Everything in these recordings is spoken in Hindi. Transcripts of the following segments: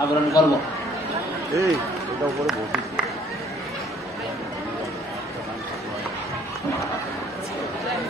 আবরণ করব। এই এটা উপরে বসি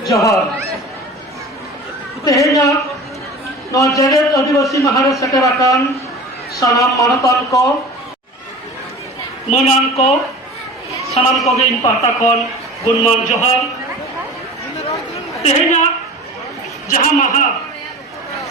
जोहार तेहेना नौ जगत आदिवासी महारे सेटराकान सानाम मानतान को मनान को सानाम को गे इन पाहटा खन गुणमान जोहार तेहेना जहां महा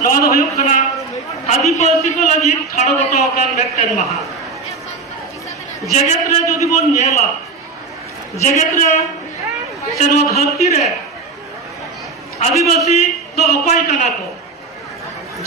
नौ दो हुयुग कना आदिवासी को लगी ठाड़ो गोटो कान मेक्टेन महा जगत रे जदि बोन नेला जगत रे से नो धरती रे आदिवासी तो अकय कना को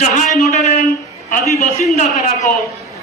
जहां नोडेरेन आदिवासिंदा कना को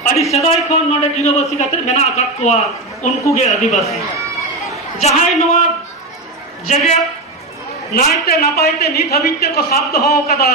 अड़ी सदाय खन नोडे गिरवासी काते मेना आकात कोआ उनको गे आदिवासी जहां नोआ जगत नायते नापायते नित हबिते को साथ हो कदा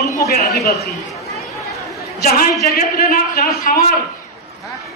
उनको गे आदिवासी जहां जगत रेना जहां सावर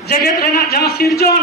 जगत रेना जहां सिरजन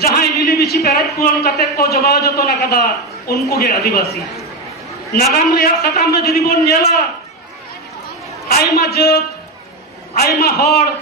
जहां लिली बिची पेरज पूरण काते को जगाव जतन कदा उनको गे आदिवासी नागाम रे सकाम रे जदि बोन नेला आइमा जत आइमा हर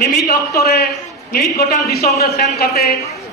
मिमित अक्तरे मिमित गोटां दिसम रे सेन काते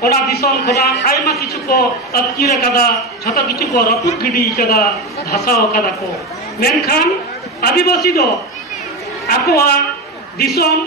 ओना दिसम खोना आइमा किछु को अतकीर कदा छता किछु को रपुत गिडी कदा भाषा कदा को मेनखान आदिवासी दो आकोआ दिसम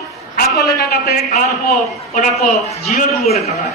आको लेका काते आर हो ओना को जियर रुवर कदा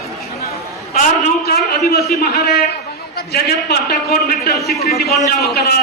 आर नौकान आदिवासी महारे जगत पाटा कोन मेटल स्वीकृति बन नाम करा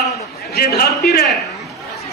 जे धरती रे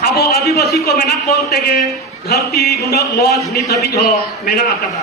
अब आदिवासी को मेना कोन तेगे धरती गुना मौज नित हबि हो मेना कदा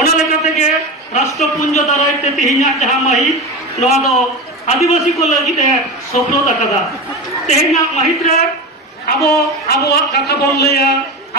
ओना लेका तेगे राष्ट्रपुंज दारायते तिहिना जहां महित नवा दो आदिवासी को लगित है सफलता कदा तिहिना महित रे अब कथा बन लेया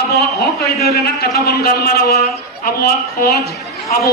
अब हक आइदार रेना कथा बन गालमारावा अब खोज अब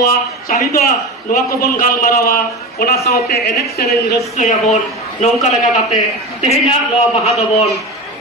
चाहिदा नवा को बन गालमारावा ओना साउते एनेक सेरेन रस्कयाबन नौका लेका काते तेहेना नवा महादबन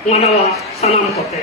मानवा सनाम कोते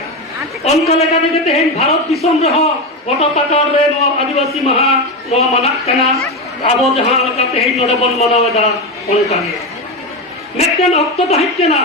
उनका लेका देते तेहेन भारत दिसम रे हो गोटा पाकार रे नवा आदिवासी महा नवा मना कना अब जहां लेका तेहेन नोडे बन मनावदा उनका ने मेटन अक्तो तहिकेना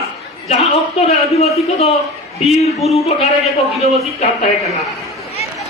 जहां अक्तो रे आदिवासी को दो बीर बुरु टोठारे के को गिरवासी काता है कना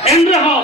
एंद्र हो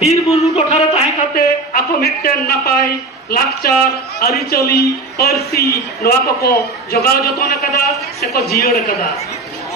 बीर बुरु टोठारे ताहे काते आको मेटन नापाय लाकचार अरिचली परसी नवा को जगाव जतन कदा से को जियर कदा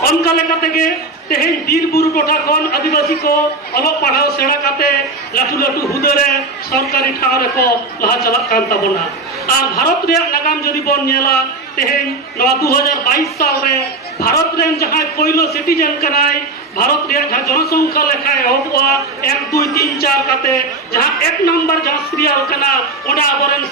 उनका लेका तेगे तेहेन बीर बुरु टोठा खन आदिवासी को अलग पढ़ाओ सेड़ा काते लाटू लाटू हुदरे सरकारी ठाव रे को लहा चला कान ताबोना आ भारत रे नागाम जदि बन नेला तेहेन नवा 2022 साल रे भारत रेन जहां पहिलो सिटीजन कनाय भारत रे जहां जनसंख्या लेखाय होबवा 1 2 3 4 काते जहां एक नंबर जहां सीरियल कना ओडा बरन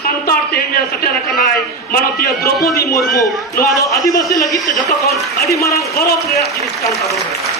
संतार तेहेन सटेर कनाय मानतीय द्रौपदी मुर्मू नवा दो आदिवासी लगित जतो कोन अडी मारा गौरव रे जिनिस कान ताबोना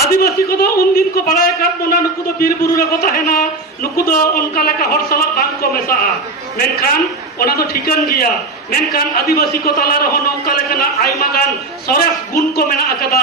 आदिवासी को उन दिन को बड़ाय का मोना नुकु दो बीर बुरु रे को ताहेना नुकु दो उनका लेका हर साला बांग को मेसा मेनखान ओना तो ठीकन गया मेनखान आदिवासी को ताला रे होन उनका लेका ना आइमा गान सरस गुण को मेना अकदा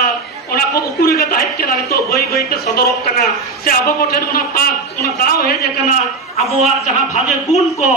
ओना को उकुरी के ताहित के लागे तो बई बई ते सदरक कना से अब को ठेर ओना पाक ओना दाव हे जे कना अबवा जहां भागे गुण को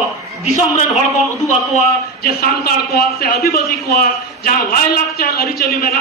दिसम रे हड़ बन उदु अकवा जे सांतार को से आदिवासी को जहां लाय लाकचार अरिचली मेना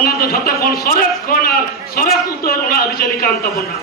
ओना तो झते कोन सरस कोन सरस उतर ओना अरिचली कान तबना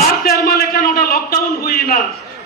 बार सेरमा लेका नोडा लॉकडाउन हुईना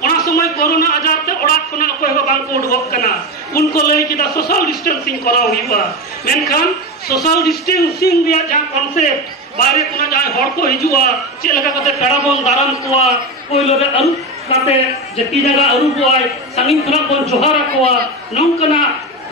ओना समय कोरोना आजार ते ओड़ा खना कोय बांग को उडगक कना उनको लई किदा सोशल डिस्टेंसिंग करा हुईवा मेनखान सोशल डिस्टेंसिंग रिया जहां कॉन्सेप्ट बारे कोना जाय हड़ को हिजुआ चे लगा कते पेड़ा बन दाराम कोआ कोइलो रे अरु काते जे ती जगह अरु बोय संगिन खना बन जोहारा कोआ नौकना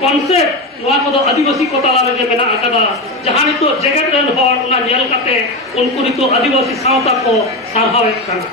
कॉन्सेप्ट नवा को आदिवासी को ताला रे मेना अकदा जहां तो जगत रेन हड़ ओना नेल काते उनको तो आदिवासी सावता को सारहावे कना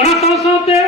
ओना सावते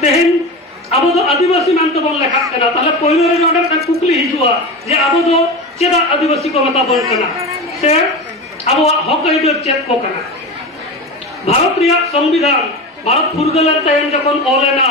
तेहेन अब तो आदिवासी मानते बन लेखा कना ताले पहिलो रे नोडे कुकली हिजुआ जे अब तो चेदा आदिवासी को मता बन कना से अब हक आइदर चेक को कना भारत रिया संविधान भारत फुरगलन तायन जखन ओलेना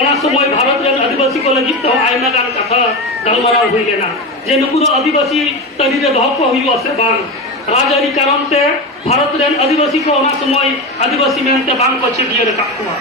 ओना समय भारत रे आदिवासी को लगित तो आइमा गान कथा गलमाराव हुई लेना जे नुकु दो आदिवासी तरी रे धक हुई से बांग राजारी कारण ते भारत रे आदिवासी को ओना समय आदिवासी मेनते बांग को छिडियर काकुआ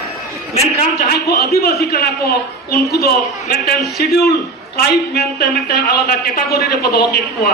मेनखान जहां को आदिवासी कना को उनको दो मेटन शेड्यूल ट्राइब मेनते मेटन आलादा कैटेगरी रे पदो के कुआ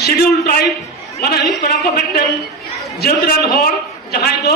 शेड्यूल ट्राइब माने हुई कना को मिटन जतरन हर जहां दो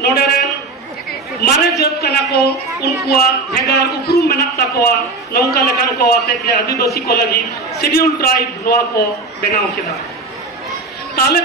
नोडेरन मारे जत कना को उनकुआ भेगार उपरूम मेना तकोआ नौका लेखान को आते के आदिवासी को लगी शेड्यूल ट्राइब नोआ को बनाव केदा ताले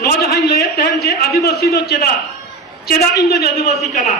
नो जहां ले तेन जे आदिवासी दो चेदा इन दो आदिवासी कना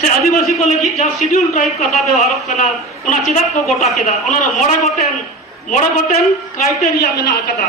से आदिवासी को लगी जहां शेड्यूल ट्राइब कथा व्यवहार कना उना चेदा को गोटा केदा उना मोड़ा गोटेन क्राइटेरिया मेना कदा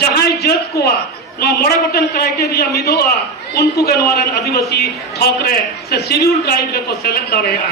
जहां जत कोआ नो मोड़ा गोटेन क्राइटेरिया मिदोआ उनको के नोरन आदिवासी थोकरे से शेड्यूल ट्राइब रे को सेलेक्ट दारेआ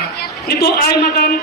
नितो आय मगन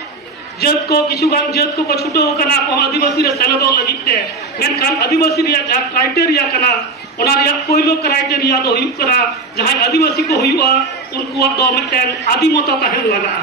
जत को किछुगान जत को छुटो कना को आदिवासी रे सेलेदो लगिते मेनखान आदिवासी रे जा क्राइटेरिया कना ओना रे पहिलो क्राइटेरिया दो हुई करा जहां आदिवासी को हुईवा उनको दो मिटेन आदिमतो तहन लगा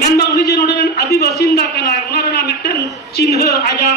मेनबा उनी जे नोडेन आदिवासिंदा कना ओना रे मिटेन चिन्ह आजा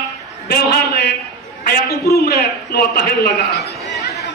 व्यवहार रे आया उपरूम रे नो तहन लगा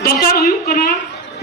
दोसर हुई कना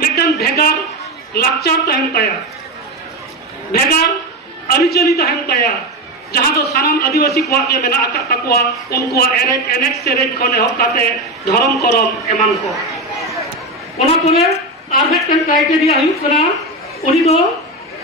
मिटेन भेगार लाचार तहन ताया भेगार अरिचली तहन ताया जहां दो सानाम आदिवासी को के मेना आका तकवा उनको एनेक सेरेज खने हकाते धर्म करम एमान को ओना परे आर मिटेन क्राइटेरिया हुई कना उनी दो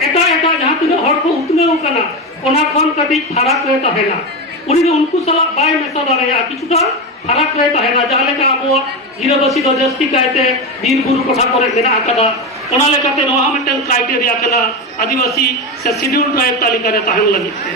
एटा जहां तिना हर को उतनेउ कना ओना खन कटी फरक रे तहेना उनी दो उनको सला बाय मेसा दारेया किछुटा फरक रे तहेना जहां लेका अबो गिरबसी दो जस्ती कहते बीर बुरु कोठा करे मेना आकादा ओना लेकाते नोहा मिटेन क्राइटेरिया कना आदिवासी से शेड्यूल ट्राइब तालिका रे तहन लगिते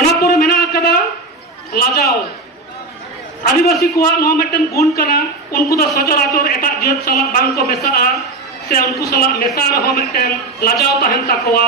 ओना पर मेना आकादा लाजाओ आदिवासी को नोहा मिटेन गुण कना उनको दो सचराचर एटा जत सला बांग को मेसाआ से उनको सला मेसा रहो मिटेन लाजाओ तहन तकवा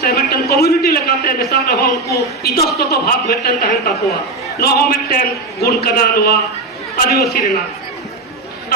से मिटेन कम्युनिटी लेकाते मेसा रहो उनको इतस्तत भाव मिटेन तहन तकवा नोहा मिटेन गुण कना नोआ आदिवासी रेना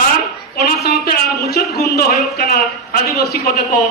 और ओना साथे और मुचत गुण दो होय कना आदिवासी को देखो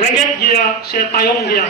रेगेट गया से तायम गया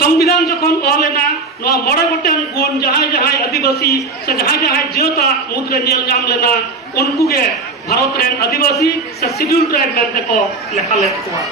संविधान जखन ओलेना नोआ मोड़े गोटेन गुण जहां आदिवासी से जहां जता मुद्रे नेल जाम लेना उनको के भारत रेन आदिवासी से शेड्यूल ट्राइब मेनते को लेखा लेख कोआ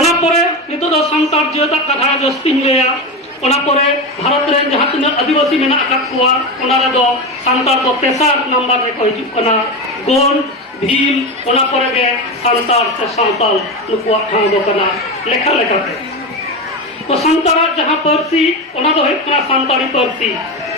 ओना परे नितो दो संतार जता कथा जस्ती लेया ओना परे भारत रेन जहां तिना आदिवासी मेना आकात कोआ ओना रे दो संतार को तेसार नंबर रे को हिजुक कना गोन भील ओना परे के संतार से संताल नुकुआ ठाव दो कना लेखा लेखाते तो संतारा जहां परसी ओना दो है कना संतारी परसी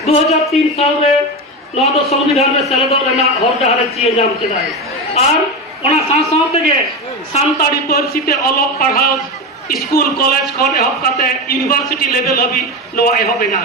2003 साल रे नोआ दो संविधान रे सेलेदो रेना हर जहारे चिए जाम केदाय और ओना साथ के संतारी परसी ते अलग पढ़ाव स्कूल कॉलेज खन एहब काते यूनिवर्सिटी लेवल हबी नोआ एहबेना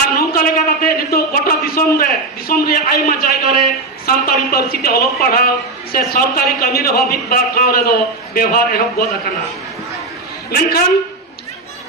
और नौका लेका काते नितो गोटा दिसम रे आयमा जायगा रे संतारी परसी ते अलग पढ़ाव से सरकारी कामी रे हबी बा ठाव रे दो व्यवहार एहब गोद कना मेनखान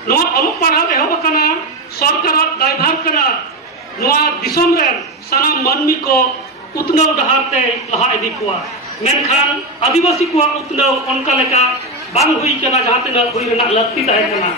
नोआ अलग पढ़ाव एहब कना सरकार दायभार कना नोआ दिसम रे साना मानमी को उतनव डहारते लहा इदी कुआ मेनखान आदिवासी को उतनव उनका लेका बांग हुई कना जहां तना हुई रेना लक्ति ताहे कना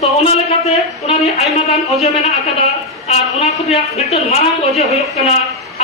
तो ओना लेकाते ओना रे आइमा गान ओजे मेना आकादा और ओना को रे मिटन मारांग ओजे होय कना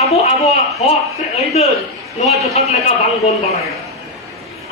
अबो हक से अइदर नोआ जथात लेका बांग बोन बाड़ाया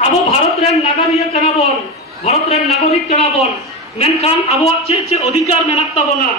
अबो भारत रेन नागरिक कना बोन भारत रेन नागरिक कना बोन मेनखान अबो चे अधिकार मेना ताबोना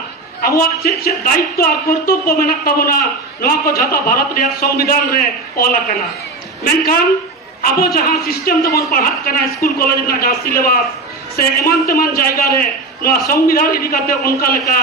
अब चे दायित्व और कर्तव्य मेना ताबोना नोआ को जता भारत रे संविधान रे ओला कना मेनखान अब जहां सिस्टम तमन पढ़ात कना स्कूल कॉलेज ना जहां सिलेबस से एमान तमान जायगा रे नोआ संविधान इदी काते उनका लेका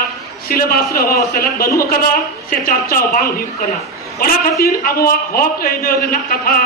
सिलेबस रे हो सेलेक्ट बनु कदा से चर्चा बांग हुई कना ओना खातिर अब हक एदर रेना कथा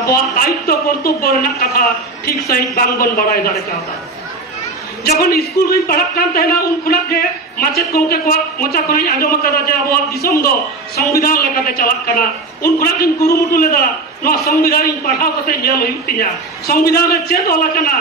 अब दायित्व कर्तव्य रेना कथा ठीक सही बांग बन बड़ाय दारे चाहता जखन स्कूल रे पढ़ात कान तहना उन खुना के माचेत गोंके को मोचा कोई आंजम कदा जे अब दिसम दो संविधान लेकाते चलात कना उन खुना किन कुरुमुटु लेदा नो संविधान इन पढ़ाव कते नेल हुई तिया संविधान रे चेत ओला कना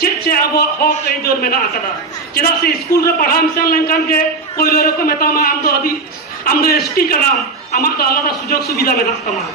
चे अब हक एदर मेना कदा चेदा से स्कूल रे पढ़ाम सन लेनकान के कोइलो रे को मेतामा आम दो एसटी कनाम आमा तो आलादा सुजोग सुविधा मेना तमा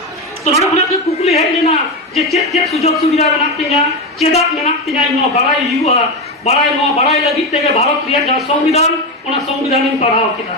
तो नोडे खुना के कुकली हेज लेना जे चे सुजोग सुविधा मेना तिया चेदा मेना तिया नो बड़ाई युवा बड़ाई लगी तेगे भारत रिया जहां संविधान ओना संविधान इन पढ़ाव किदा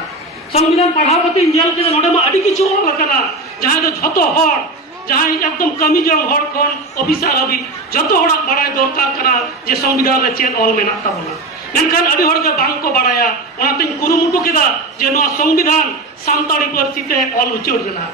संविधान पढ़ाव कते नेल के नोडे मा अडी किछु लकना जहां दो झतो हर जहां एकदम कमी जंग हर कोन ऑफिसर हबी झतो हड़ा बड़ाई दरकार कना जे संविधान रे चेत ऑल मेना ताबोना मेनखान अडी हड़ के बांग को बड़ाया ओना तिन कुरुमुटु किदा जे नो संविधान संताड़ी परिस्थिति ऑल उचोर देना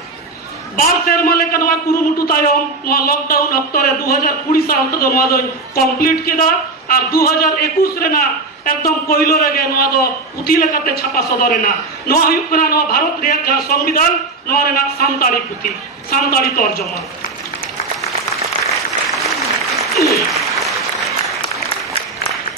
बार सेरमा लेका नवा कुरुमुटु तायम नवा लॉकडाउन अक्टोबर 2020 साल तक नवा दो कंप्लीट केदा और 2021 रेना एकदम कोइलो रेगे नवा दो पुथी लेकाते छापा सदरेना नवा हुयुक कना नवा भारत रे जहां संविधान नवा रेना सानताड़ी पुथी सानताड़ी तर्जमा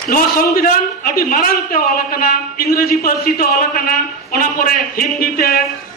नवा संविधान अभी मारांग ते वाला कना इंग्रेजी पार्सी ते वाला कना ओना परे हिंदी ते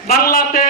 बांग्ला ते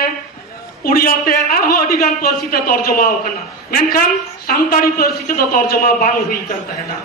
उड़िया ते आरो अडिगान पार्सी ते तर्जमा कना मेनखान सानताड़ी पार्सी ते तर्जमा बांग हुई कर तहना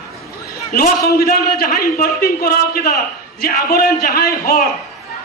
नवा संविधान रे जहां इन बर्तिंग कराव केदा जे आबोरेन जहां हर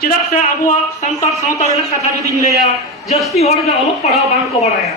चेदा से आबुआ संतार सावता रे कथा जदि लेया जस्ती हर गे अलग पढ़ाव बांग को बड़ाया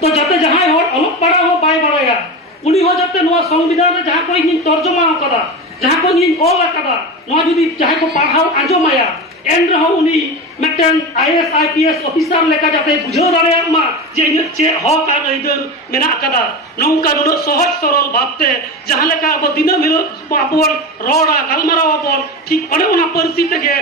तो जाते जहां हर अलग पढ़ाव हो बाय बड़ाया उनी हो जाते नवा संविधान रे जहां कोई इन तर्जमा कदा जहां को इन ऑल कदा नवा जदि जहां को पढ़ाव आंजमाया एन रहो उनी मिटन आईएएस आईपीएस ऑफिसर लेका जाते बुझो दारे मा जे इन चे हक आ इधर मेना कदा नौका नुनो सहज सरल भाबते जहां लेका अब दिन मिलो अपन रोड़ा गलमराव अपन ठीक ओने ओना परिस्थिति तेगे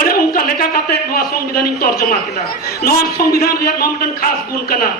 ओने उनका लेका काते नवा संविधान तर्जमा केदा नवा संविधान रे नमटन खास गुण कना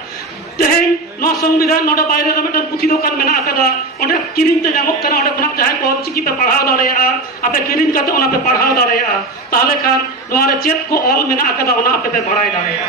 तेहेन नवा संविधान नोडे बायरे रे मिटन पुथी दोकान मेना कदा ओने किरिन ते जामक कना ओने खना जहां को चिकी पे पढ़ाव दाड़ेया आपे किरिन काते ओना पे पढ़ाव दाड़ेया ताले खान नवा रे चेत को ऑल मेना कदा ओना आपे पे पढ़ाई दाड़ेया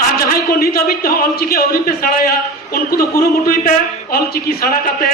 आ जहां को नित अबित ते ऑल चिकी औरी पे सड़ाया उनको तो कुरुमुटुई पे ऑल चिकी सड़ा काते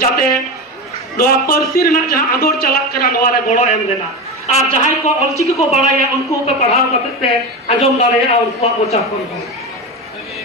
जाते नवा पार्सी रे जहां आंदोर चला करा नवा रे गड़ो एम देना और जहां को ऑल चिकी को बड़ाया उनको पे पढ़ाव काते पे आंजम दाड़ेया उनको मोचा को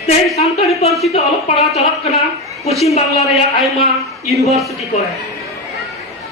तेज सानताड़ी पार्सी ते अलग पढ़ा चलक कना पश्चिम बांग्ला रे आयमा यूनिवर्सिटी को है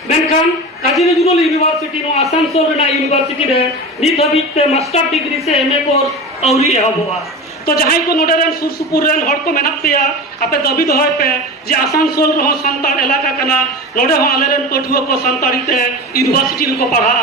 मेनखान काजी नजरुल यूनिवर्सिटी नो आसानसोल रेना यूनिवर्सिटी रे नित हबीज ते मास्टर डिग्री से एमए कोर्स औरी एहबवा तो जहां को नोडरेन सुरसुपुर रेन हड़ को मेना पेया आपे दबी दहय पे जे आसानसोल रहो संताड़ इलाका कना नोडे हो आलेरेन पठुआ को संताड़ी ते यूनिवर्सिटी को पढ़ा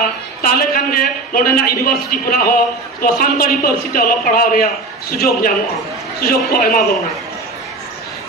ताले खान गे नोडेना यूनिवर्सिटी पुरा हो तो संताड़ी पार्सी ते अलग पढ़ाव रे सुजोग जामो सुजोग को एमा बोना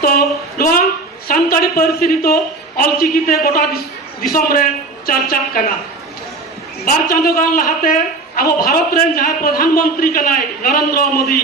तो नोआ संताड़ी पार्सी तो अलचिकी ते गोटा दिसम रे चर्चा कना बार चांदोगान लहाते अब भारत रेन जहां प्रधानमंत्री कनाय नरेंद्र मोदी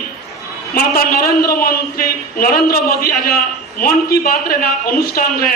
माता नरेंद्र मोदी आजा मन की बात रेना अनुष्ठान रे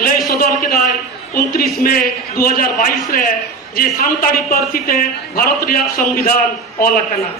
लय सदर केदाय 29 मई 2022 रे जे सानताड़ी पार्सी ते भारत रिया संविधान ऑल कना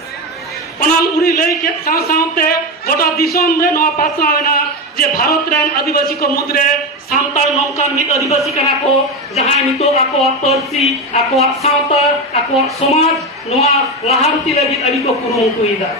ओनाल उड़ी लय के साथे गोटा दिसम रे नवा पासनावेना जे भारत रेन आदिवासी को मुद्रे सानताड़ नौका मित आदिवासी कना को जहां नितो आको पार्सी आको सावता आको समाज नवा लहारती लगी अड़ी को कुरुमुटुइदा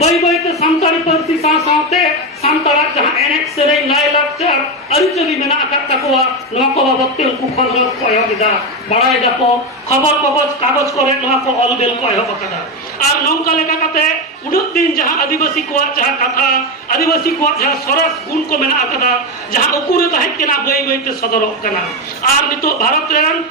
बई बई ते सानताड़ी पार्सी साथे सानताड़ा जहां एनेक सेरे लाय लाक्चर अरिचली मेना अकत तकोवा नवा को बाबते उनको खबर को यदिदा बड़ाई दको खबर कागज करे नवा को ऑल बेल को बकदा और नौका लेका कते उडुक दिन जहां आदिवासी को जहां कथा आदिवासी को जहां सरस गुण को मेना अकदा जहां उकुरे तहे केना बई बई ते सदरक कना और नितो भारत रेन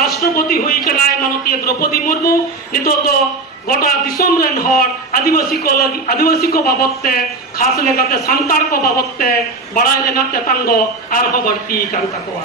राष्ट्रपति हुई कना माननीय द्रौपदी मुर्मू नितो तो गोटा दिसम रेन हर आदिवासी को बाबते खास लेकाते सानताड़ को बाबते बड़ाई रेना तेतांग दो आरो बढ़ती कान तकोवा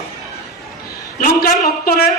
नौकान अक्तरे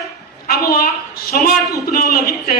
आबोआ समाज उतनाव लगिते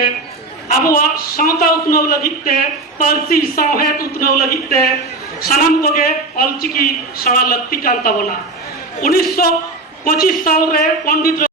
आबोआ सावता उतनाव लगिते पार्सी सावहेत उतनाव लगिते सानाम कोगे अलचिकी सड़ा लक्ति कान ताबोना 1925 साल रे पंडित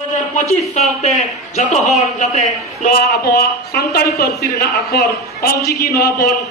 2025 सालते जतो हर जाते नवा आबोआ सानताड़ी पार्सी रेना अखर अलचिकी नवा बन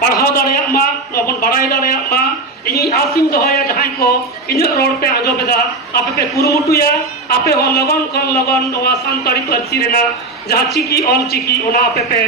पढ़ाव दाड़ेया मा नवा बन बड़ाई दाड़ेया मा इनी आसिंग दोहया जहां को इन रोड पे आजोबेदा आपे पे कुरुमुटुया आपे हो लगन खन लगन नवा सानताड़ी पार्सी रेना जहां चिकी ऑल चिकी ओना आपे पे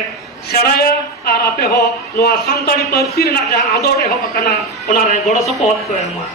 सेड़ाया और आपे हो नवा सानताड़ी पार्सी रेना जहां आदोड़ एहब कना ओना रे गड़ो सपोर्ट को एमा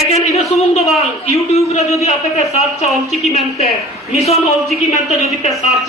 एकेन इन सुमुंग दो बांग यूट्यूब रे जदि आपे पे सर्च ऑलचिकी मेनते मिशन ऑलचिकी मेनते जदि पे सर्च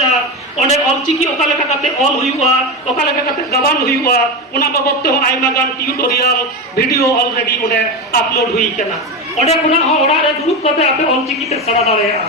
ओने ऑलचिकी ओका लेका काते ऑल हुइवा ओका लेका काते गवान हुइवा ओना बाबते हो आइमा गान ट्यूटोरियल वीडियो ऑलरेडी ओने अपलोड हुई केना ओने कोना हो ओडा रे दुरुप काते आपे ऑलचिकी ते सड़ा दाड़ेया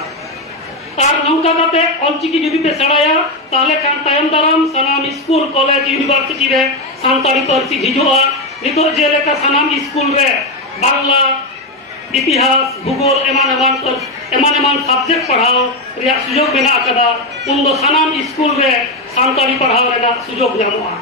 और नौका काते ऑलचिकी जदि पे सड़ाया ताले कान तायम दाराम सनाम स्कूल कॉलेज यूनिवर्सिटी रे सानताड़ी पार्सी हिजुआ नितो जे लेका सनाम स्कूल रे बांग्ला इतिहास भूगोल एमान सब्जेक्ट पढ़ाओ रिया सुजोग मेना अकदा उन दो सनाम स्कूल रे सानताड़ी पढ़ाओ रेना सुजोग जामोआ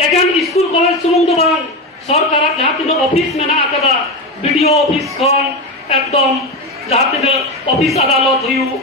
एकान स्कूल कॉलेज सुमुंग दो बांग सरकार जहाँ तीनों ऑफिस में ना आकदा वीडियो ऑफिस कौन एकदम जहाँ तीनों ऑफिस अदालत हुई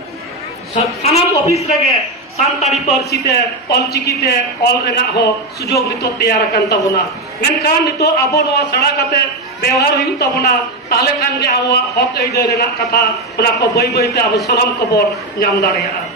सानाम ऑफिस रगे सानताड़ी पारसीते ऑलचिकीते ऑल रेना हो सुजोग नितो तैयार करन तबना मेनखान नितो आबो नवा सड़ा कते व्यवहार हुई तबना ताले खान गे आवा हक एदे रेना कथा ओना को बई बई ते आबो सानाम खबर नाम दाड़ेया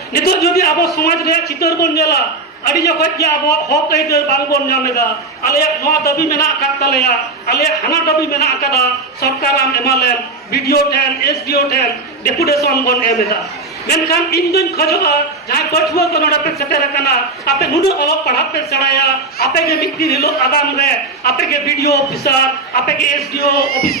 नितो जदि आबो समाज रे चितर बन नेला अड़ी जखत के आबो हक एदे बांगबन नामेदा आले नवा दाबी मेना कातलेया आले हाना दाबी मेना कादा सरकार आम एमालेन वीडियो ठेन एसडीओ ठेन डेपुटेशन बन एमेदा मेनखान इंदन खजोगा जहां पठुआ को नोडा पे सेटेर कना आपे नुनु अलग पढ़ा पे सेड़ाया आपे के मिक्ति हिलो आगाम रे आपे के वीडियो ऑफिसर आपे के एसडीओ ऑफिस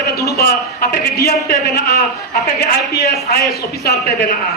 पे दुड़ुबा आपे के डीएम पे बेना आपे के आईपीएस आईएएस ऑफिसर पे बेना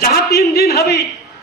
जहां 3 दिन हबी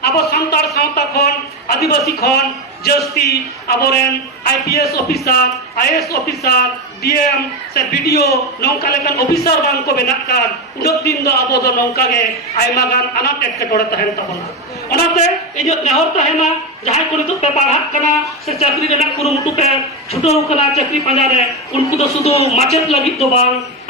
अब सांतार सावता खन आदिवासी खन जस्ती अबोरेन IPS officer IAS officer DM से वीडियो नौका लेकन ऑफिसर बांग को बेना कर उडक दिन दो अबो दो नौका गे आयमा गान अनाट एटकेटोड़े तहन तबना ओनाते इजो नेहर तहना जहां को नितो पे पढ़ाक कना से चाकरी रेना कुरुमुटु पे छुटो कना चाकरी पंजा रे उनको दो सुदु माचेत लगी दो बांग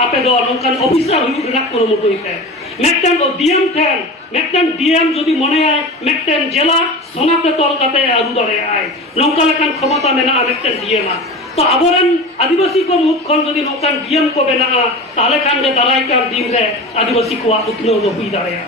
आपे दो नौकन ऑफिसर हुई रेना कुरुमुटु पे मेक्टन डीएम ठेन मेक्टन डीएम जदि मने आय मेक्टन जिला सोनाते तोल कते आगु दरे आय नौका लेकन क्षमता मेना मेक्टन डीएम तो आबोरन आदिवासी को मुख खन जदि नौकन डीएम को बेना ताले खान गे दाराय कर दिन रे आदिवासी को उतनो दो हुई दाड़ेया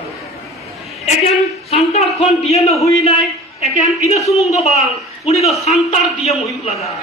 एकेन सांतार खन डीएम हुई नाय एकेन इना सुमुंग दो बांग उनी दो सांतार डीएम हुई लगा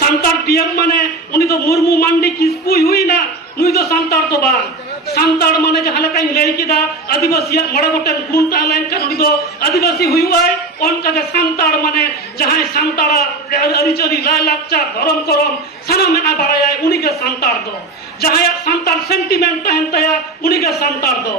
सांतार डीएम माने उनी दो मुर्मू मांडी किसपुई हुई ना नुई दो सांतार तो बांग सांतार माने जहां लका लई किदा आदिवासी मड़े गोटेन गुण तालेन का उनी दो आदिवासी हुईवाय ओनका के सांतार माने जहां सांतारा अरिचरी लाय लाचा धरम करम साना मेना बाराय उनी के सांतार दो जहां सांतार सेंटिमेंट तहन तया उनी के सांतार दो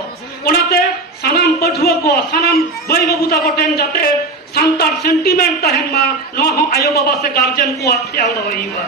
ओनाते सानाम पठुआ को सानाम बई बाबूता गोटेन जाते सांतार सेंटिमेंट तहन मा नो हो आयो बाबा से गार्जियन को ख्याल दो हुईवा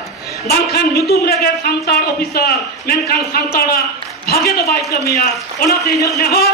बांखान नुतुम रेगे सांतार ऑफिसर मेनखान सांतारा भागे तो बाई कमिया ओनाते नेहर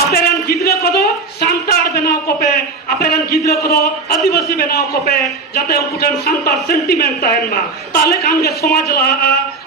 अपेरन गिद्रे को दो सांतार बनाव को पे अपेरन गिद्रे को दो आदिवासी बनाव को पे जाते उनकुठन सांतार सेंटिमेंट तहन मा ताले खान के समाज ला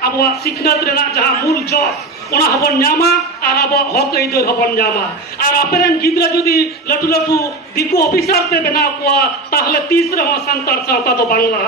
अब सिखनत रेना जहां मूल जोश ओना हबन न्यामा और अब हक एदर हबन न्यामा और अपेरन गिद्रे जदि लटू लटू दिकु ऑफिसर पे बनाव को ताहले तीसरे हो सांतार सावता तो बांगला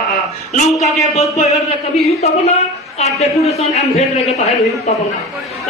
नौका के बद बहर रे कभी हुई तबना और डेपुटेशन एम भेट रे तहन हुई तबना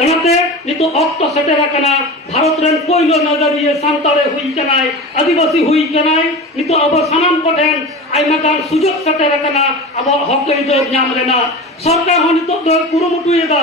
ओनाते नितो ऑक्टो सेटेरा कना भारत रेन कोइलो नजरिए सांतारे हुई कनाय आदिवासी हुई कनाय नितो अब सानाम कोठेन आइमा गान सुजोग सेटेरा कना अब हक एदर न्याम रेना सरकार हो नितो दो कुरुमुटुएदा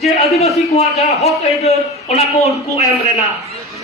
जे आदिवासी को जहाँ हक एदर ओना को उनको एम रेना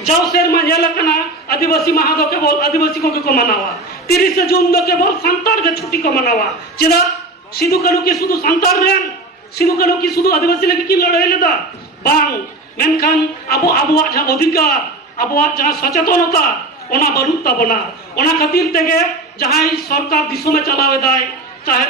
जाओ सेर मा नेला कना आदिवासी माह दो केवल आदिवासी को मनावा 30 जून दो केवल सांतार के छुट्टी को मनावा चेदा सिदु कानु की सुदु सांतार रेन सिदु कानु की सुदु आदिवासी लगी की लड़ाई लेदा बांग मेनखान अबो अबुआ जहाँ अधिकार अबुआ जहाँ सचेतनता ओना बनु तबना ओना खातिर तेगे जहाँ सरकार दिसो में चलावेदाय चाहे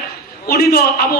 उनी दो अब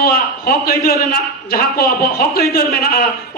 हक एदर जहाँ को अब हक एदर मेना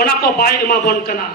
ओना को बाय एमा बन कना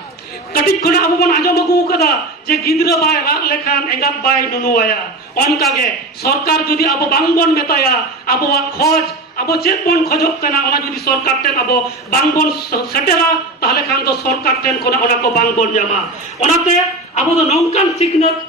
कटिक खना अब बन आजम अगु कदा जे गिद्रा बाय राग लेखान एंगात बाय नुनुवाया ओनका गे सरकार जदि अब बांग बन मेताया अब खोज अब चेत बन खोजक कना ओना जदि सरकार टेन अब बांग बन सेटेरा ताहले खान दो सरकार टेन कोना ओना को बांग बन जामा ओनाते अब दो नौकान सिखनत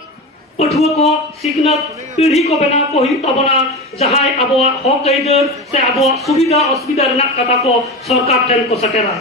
पठुआ को सिखनत पीढ़ी को बना को हुई तबना जहां अब हक एदर से अब सुविधा असुविधा रेना कथा को सरकार टेन को सकेरा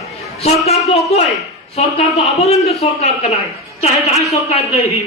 सरकार तो कोई सरकार तो अबरन के सरकार कनाय चाहे जहां सरकार गई ही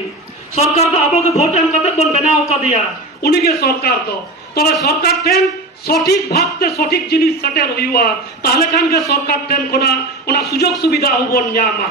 सरकार तो अब के वोट एम कते बन बनाव का दिया उनी के सरकार तो तबे सरकार टेन सठिक भागते सठिक जिनिस सटेर हुआ ताहले खान के सरकार टेन कोना ओना सुजोग सुविधा होबन न्यामा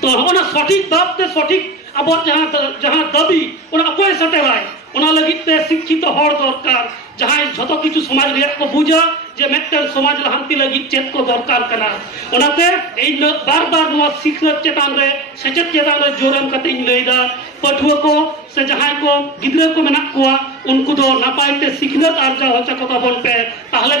तो ओना सठिक भागते सठिक अब जहाँ दाबी ओना अकोय सटेराय ओना लगिते शिक्षित हर दरकार जहां जतो किछु समाज रे को बुझा जे मेक्टन समाज लहांती लगी चेत को दरकार कना ओनाते ए बार बार नो शिक्षक चेतान रे सचेत चेतान रे जोरम कते लेदा पठुआ को से जहां को गिद्रे को मेना कुआ उनको दो नापाइते सिखनत आर्जा होचा को बन पे ताहले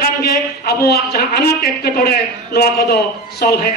खान गे अब जहां अनाट एक के तोड़े नोआ को दो सॉल्व है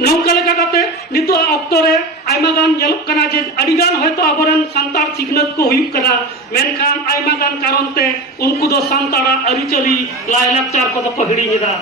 नौका लेका काते नितो ऑक्टो रे आयमा गान येलोक कना जे अडिगान होयतो आबोरन सांतार सिग्नत को हुयुक कना मेनखान आयमा गान कारण ते उनको दो सांतारा अरिचली लायलाकचार को तो हिड़ीदा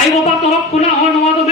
आई बाबा तरफ खुना हो नवा दो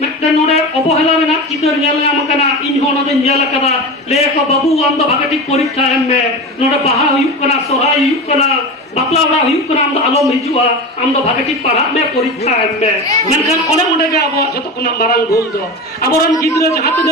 मिट्टन नोडे अवहेला रेना चितर नेल नाम कना इन हो नदे नेल कदा ले को बाबू आम दो भागेटी परीक्षा एम में नोडे बाहा हुयुक कना सोहाय हुयुक कना बापला ओरा हुयुक कना आम दो आलम हिजुआ आम दो भागेटी पढ़ा में परीक्षा एम में मेनखान ओने ओंडे गे आबो जतो कोना मारांग भूल दो आबोरन गिद्रा जहां तक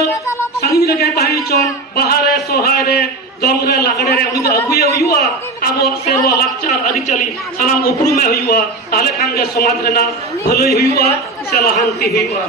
सांगिन रे गे ताही चोन बाहारे सोहाय रे दंगरे लागड़े रे उनी अगुए हुयुआ आबो सेवा लाकचार अरिचली सानाम उपरू में हुयुआ ताले खान गे समाज रेना भलई हुयुआ से लहांती हुयुआ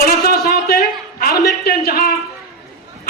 ओना साथे आर मिटन जहां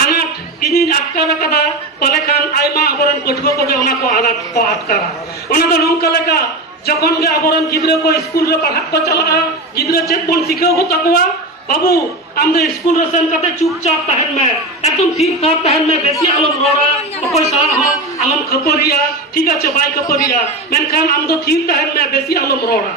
अनाथ इनी अटकार कदा ताले खान आयमा आबोरन पठुआ को ओना को अनाथ को अटकारा ओना दो नोंका लेका जखन गे आबोरन गिद्रा को स्कूल रे पढ़ा को चला गिद्रा चेक बन सिखाओ को तकवा बाबू आम दो स्कूल रे सेन कते चुपचाप तहन में एकदम ठीक ठाक तहन में बेसी आलम रोड़ा अकोय सारा हो आलम खपरिया ठीक আছে बाय खपरिया मेनखान आम दो ठीक तहन में बेसी आलम रोड़ा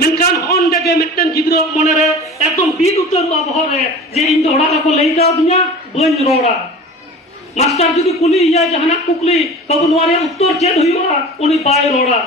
मेनखान होन देगे मिटन गिद्रा मने रे एकदम बीत उतर बहरे जे इन दोड़ा को लेदा दिया बन रोड़ा मास्टर जुदी कुली या जहाना कुकली बाबू नोरे उत्तर चेद हुआ उनी बाय रोड़ा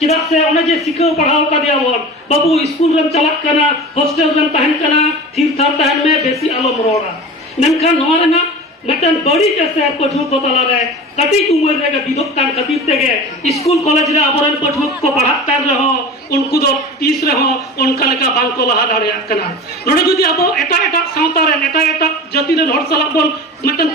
चिदा से ओने जे सिखाओ पढ़ाओ का दिया बोल बाबू स्कूल रन चलक कना हॉस्टल रन तहन कना ठीक ठाक तहन में बेसी आलम रोड़ा मेनखान नोरे ना मिटन बड़ी जैसे पठुआ को तला रे कटी उम्र रे के विधक कान खातिर तेगे स्कूल कॉलेज रे आबोरन पठुआ को पढ़ात तार रे हो उनको दो तीस रे हो उनका लेका बांग को लहा दाड़े कना नोडे जुदी आबो एटा एटा सावता रे एटा जाति रे हर सला बोल मिटन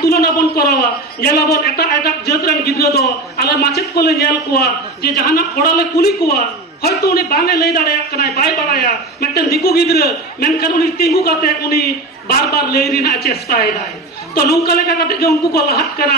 तुलना बन करावा जेला बोल एटा जात रन गिद्रा दो आला माचेत को ले नेल कुआ जे जहाना कोड़ा ले कुली कुआ হয়তো উনি বাঙে লই দাঁড়ায় কানাই বাই বাড়ায়া মিটন দিকু গিদ্রা মেনখান উনি তিঙ্গু কাতে উনি বারবার লই রিনা চেষ্টায় দায় तो नौका लेका काते के उनको को लहात कना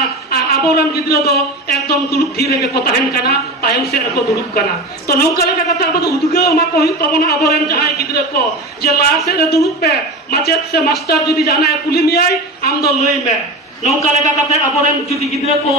आबोरन गिद्रा दो एकदम दुलुप धीरे के को तहन कना तायम से को दुलुप कना तो नौका लेका काते अब उदुगे मा को तबना आबोरन जहां गिद्रा को जे ला से रे दुलुप पे माचेत से मास्टर जुदी जाना कुली मियाई आम दो लई में नौका लेका काते आबोरन जुदी गिद्रा को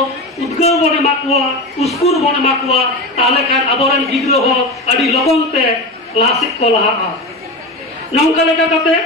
उदगे बने माकुआ उस्कुर बने माकुआ ताले खान आबोरन गिद्रा हो अडी लगन ते लासिक को लहा नौका लेका काते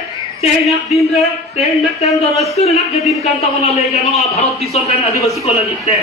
तेहना दिन रे तेहन मिटन दो रस्कर ना के दिन कान तबना ले गानो भारत दिसम कान आदिवासी को लगिते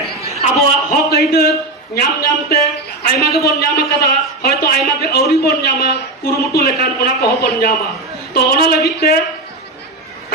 अब हक आइदर ᱧᱟᱢ ᱧᱟᱢते आयमा के बन ᱧᱟᱢ कदा हयतो आयमा के औरी बन ᱧᱟᱢᱟ कुरुमुटु लेखान ओना को बन ᱧᱟᱢᱟ तो ओना लगिते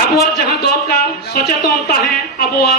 अबवा जहां दरकार सचेतन ताहे अबवा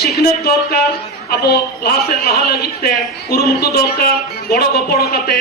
शिखनत दरकार अबो लहा से लहा लगिते कुरुमुटु दरकार बड़ गपड़ काते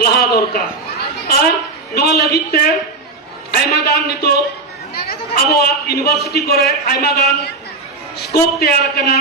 लहा दरकार और नोआ लगिते आयमा गान नितो अबवा यूनिवर्सिटी करे आयमा गान स्कोप तैयार करना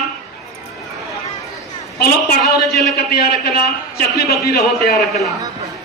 अलग पढ़ाओ रे जेलेका तैयार करना चाकरी बाकरी रहो तैयार करना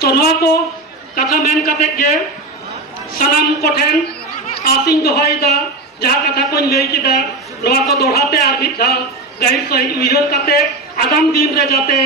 तो नोआ को कथा मेन काते के सनाम कोठेन आसिंग दोहाइदा जहां कथा को लई किदा नोआ को दोहराते आर मिद धा गाइड सही उइहर काते आगाम दिन रे जाते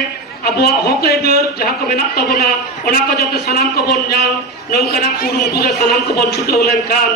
अबवा हक आइदर जहां को मेना तबना ओना को जाते सनाम को बन जाओ नौकना कुरुमुटु रे सनाम को बन छुटो लेनखान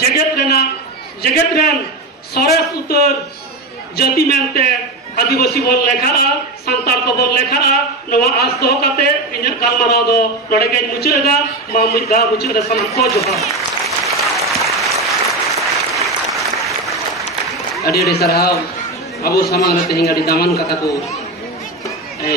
जगत रेन सरेस उतर जाति मेनते आदिवासी बोल लेखा सांताल को बोल लेखा नवा आस दो काते इन गालमाराव दो नोडे के मुचेदा मा मिदा मुचेदा सनाम को जोहा अडी सरहाव अबो सामांग रे तेहिं अडी दामन कथा को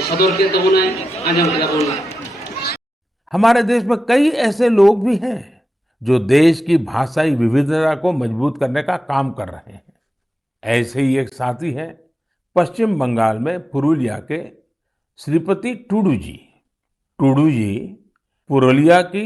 सदर के तबुनाय आजम के तबुना हमारे देश में कई ऐसे लोग भी हैं जो देश की भाषाई विविधता को मजबूत करने का काम कर रहे हैं। ऐसे ही एक साथी हैं पश्चिम बंगाल में पुरुलिया के श्रीपति टूडू जी। टूडू जी पुरुलिया की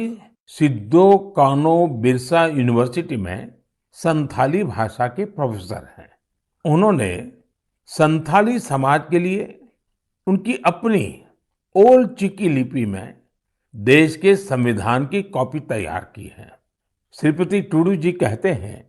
सिद्धो कानो बिरसा यूनिवर्सिटी में संथाली भाषा के प्रोफेसर हैं। उन्होंने संथाली समाज के लिए उनकी अपनी ओल्ड चिकी लिपि में देश के संविधान की कॉपी तैयार की है। श्रीपति टूडू जी कहते हैं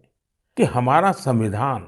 कि हमारा संविधान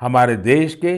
हमारे देश के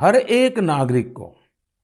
हर एक नागरिक को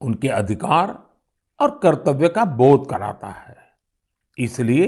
उनके अधिकार और कर्तव्य का बोध कराता है। इसलिए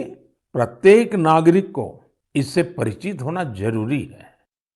प्रत्येक नागरिक को इससे परिचित होना जरूरी है।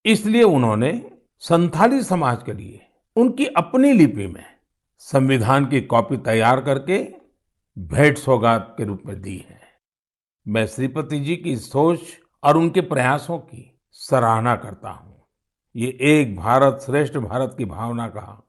इसलिए उन्होंने संथाली समाज के लिए उनकी अपनी लिपि में संविधान की कॉपी तैयार करके भेंट सौगात के रूप में दी है। मैं श्रीपति जी की सोच और उनके प्रयासों की सराहना करता हूँ। ये एक भारत श्रेष्ठ भारत की भावना का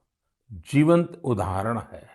जीवंत उदाहरण है।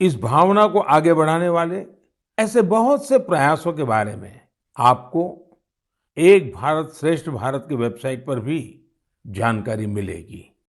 इस भावना को आगे बढ़ाने वाले ऐसे बहुत से प्रयासों के बारे में आपको एक भारत श्रेष्ठ भारत की वेबसाइट पर भी जानकारी मिलेगी।